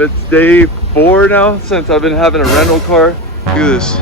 It's day 4 now since I've been having a rental car. Look at this.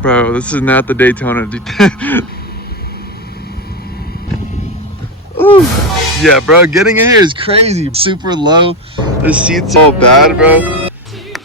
Bro, this is not the Daytona. Ooh. Yeah, bro, getting in here is crazy. Super low. The seat's all bad, bro.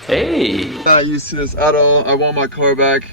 Hey. Not used to this at all. I want my car back.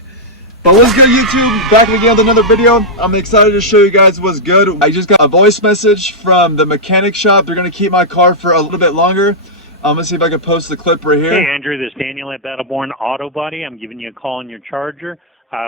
But what's good, YouTube? Back again with another video. I'm excited to show you guys what's good. I just got a voice message from the mechanic shop. They're gonna keep my car for a little bit longer. I'm gonna see if I can post the clip right here. Hey Andrew, this is Daniel at Battleborn Auto Body. I'm giving you a call on your Charger.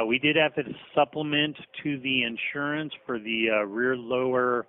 We did have to supplement to the insurance for the rear lower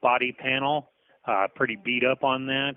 body panel. Pretty beat up on that.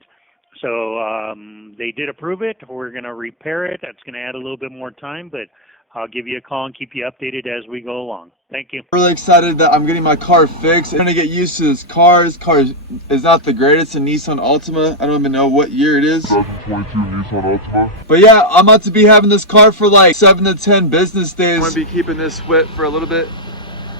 So they did approve it. We're going to repair it. That's going to add a little bit more time, but I'll give you a call and keep you updated as we go along. Thank you. Really excited that I'm getting my car fixed. I'm going to get used to this car. This car is not the greatest. A Nissan Altima. I don't even know what year it is. 2022 Nissan Altima. But yeah, I'm about to be having this car for like 7 to 10 business days. I'm going to be keeping this wet for a little bit.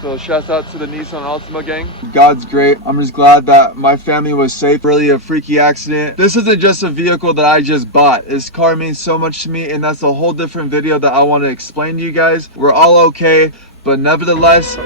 So shouts out to the Nissan Altima gang. God's great. I'm just glad that my family was safe. Really a freaky accident. This isn't just a vehicle that I just bought. This car means so much to me, and that's a whole different video that I want to explain to you guys. We're all okay, but nevertheless,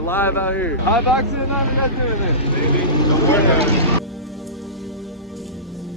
live out here. Live accident on the doing this, baby. Don't worry about it.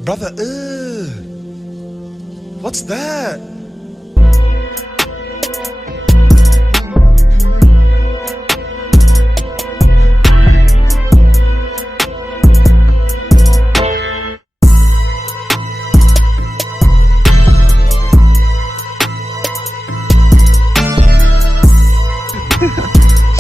Brother, what's that?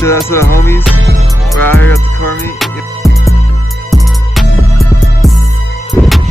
Shout out to the homies. We're out here at the car meet.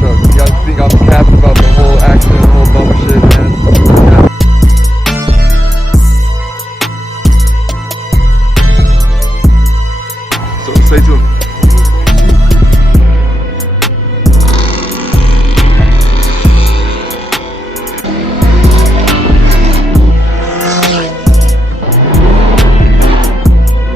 You guys think I'm capping about the whole accident?